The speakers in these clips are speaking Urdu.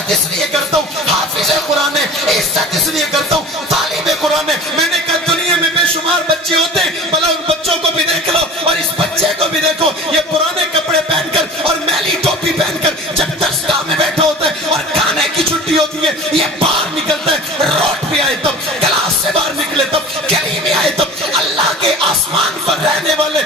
عزت اس لیے کرتا ہوں حافظ قرآن ہے, عزت اس لیے کرتا ہوں طالب قرآن ہے. میں نے کہا دنیا میں بے شمار بچے ہوتے ہیں, بھلا ان بچوں کو بھی دیکھ لو اور اس بچے کو بھی دیکھو, یہ پرانے کپڑے پہن کر اور میلی ٹوپی پہن کر جب درسگاہ میں بیٹھا ہوتا ہے اور کھانے کی چھٹی ہوتی ہے, یہ باہر نکلتا ہے, روٹ پہ آئے تب, کلاس سے باہر نکلے تب, گلی میں آئے تب, اللہ کے آسمان پر رہنے والے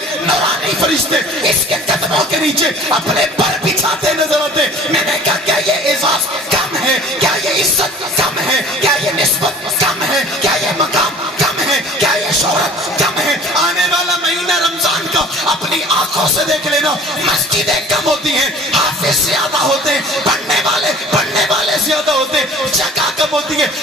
نورانی فرشتے اس کے قدموں کے نیچے اپنے پر بچھاتے نظر آتے. میں نے کہا کیا یہ اعزاز کم ہے, کیا یہ عزت کم ہے, کیا یہ نسبت کم ہے, کیا یہ مقام کم ہے, کیا یہ شہرت کم ہے؟ آنے والا مہینہ رمضان کا اپنی آنکھوں سے دیکھ لینا, مسجدیں کم ہوتی ہیں, حافظ زیادہ ہوتے ہیں, پڑھنے والے زیادہ ہوتے ہیں, جگہ کم ہوتی ہے.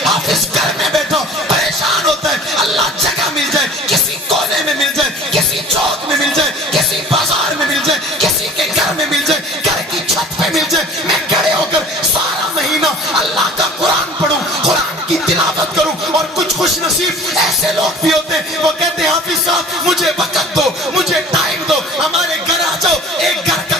حافظ گھر میں بیٹھو پریشان ہوتا ہے, اللہ جگہ مل جائے, کسی کونے میں مل جائے, کسی چوک میں مل جائے, کسی بازار میں مل جائے, کسی کے گھر میں مل جائے, گھر کی چھت پہ مل جائے, میں کھڑے ہو کر سارا مہینہ اللہ کا قرآن پڑھوں, قرآن کی تلاوت کروں. اور کچھ خوش نصیب ایسے لوگ بھی ہوتے ہیں, وہ کہتے ہیں حافظ صاحب مجھے وقت دو, مجھے ٹائم دو, ہمارے گھر آ جاؤ, ایک گھر کا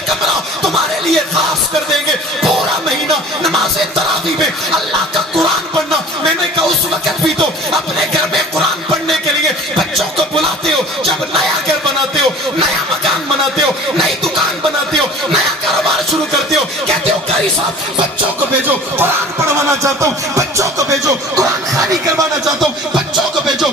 کمرہ تمہارے لیے خاص کر دیں گے, پورا مہینہ نماز تراویح میں اللہ کا قرآن پڑھنا. میں نے کہا اس وقت بھی تو اپنے گھر میں قرآن پڑھنے کے لیے بچوں کو بلاتے ہو, جب نیا گھر بناتے ہو, نیا مکان بناتے ہو, نئی دکان بناتے ہو, نیا کاروبار شروع کرتے ہو, کہتے ہو قاری صاحب بچوں کو بھیجو, قرآن پڑھوانا چاہتا ہوں, بچوں کو بھیجو, قرآن خوانی کروانا چاہتا ہوں, بچوں کو بھیجو,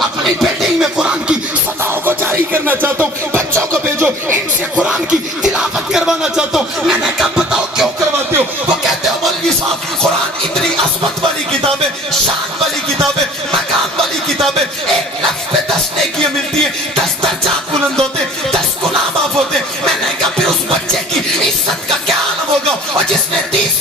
اپنی بلڈنگ میں قرآن کی فتحوں کو جاری کرنا چاہتا ہوں, بچوں کو بھیجو, ان سے قرآن کی تلاوت کروانا چاہتا ہوں. میں نے کہا بتاؤ کیوں کرواتے ہو؟ وہ کہتے ہو مولوی صاحب قرآن اتنی عظمت والی کتاب ہے, شان والی کتاب ہے, مقام والی کتاب ہے, ایک لفظ پہ 10 نیکیاں ملتی ہیں, 10 درجات بلند ہوتے, 10 گناہ معاف ہوتے. میں نے کہا پھر اس بچے کی عزت کا کیا عالم ہوگا, اور جس نے 30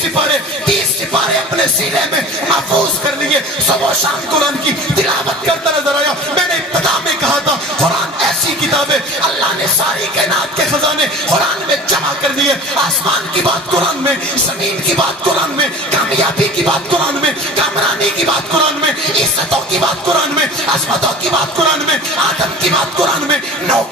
سپارے اپنے سینے میں محفوظ کر لیے, صبح و شام قرآن کی تلاوت کرتا نظر آیا. میں نے ابتدا میں کہا تھا قرآن ایسی کتاب ہے, اللہ نے ساری کائنات کے خزانے قرآن میں جمع کر دیے, آسمان کی بات قرآن میں, زمین کی بات قرآن میں, کامیابی کی بات قرآن میں, کامرانی کی بات قرآن میں, عزتوں کی بات قرآن میں, عظمتوں کی بات قرآن میں, آدم کی بات قرآن میں, نوح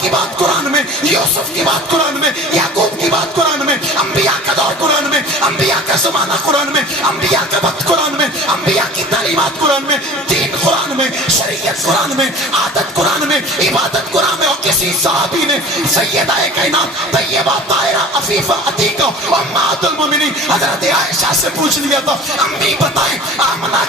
کی بات قرآن میں, یوسف کی بات قرآن میں, یعقوب کی بات قرآن میں, انبیاء کا دور قرآن میں, انبیاء کا زمانہ قرآن میں, انبیاء کا وقت قرآن میں, انبیاء کی تعلیمات قرآن میں, دین قرآن میں, شریعت قرآن میں, عادت قرآن میں, عبادت قرآن میں. اور کسی صحابی نے سیدہ کائنات طیبہ طاہرہ عفیفہ عتیقہ امہات المومنین حضرت عائشہ سے پوچھ لیا تھا, امی بتائیں آمنہ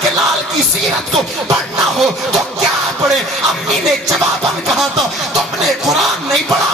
کے لال کی سیرت کو پڑھنا ہو تو کیا پڑھے؟ امی نے جواباً کہا تھا تم نے قرآن نہیں پڑھا.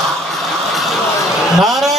نعرہ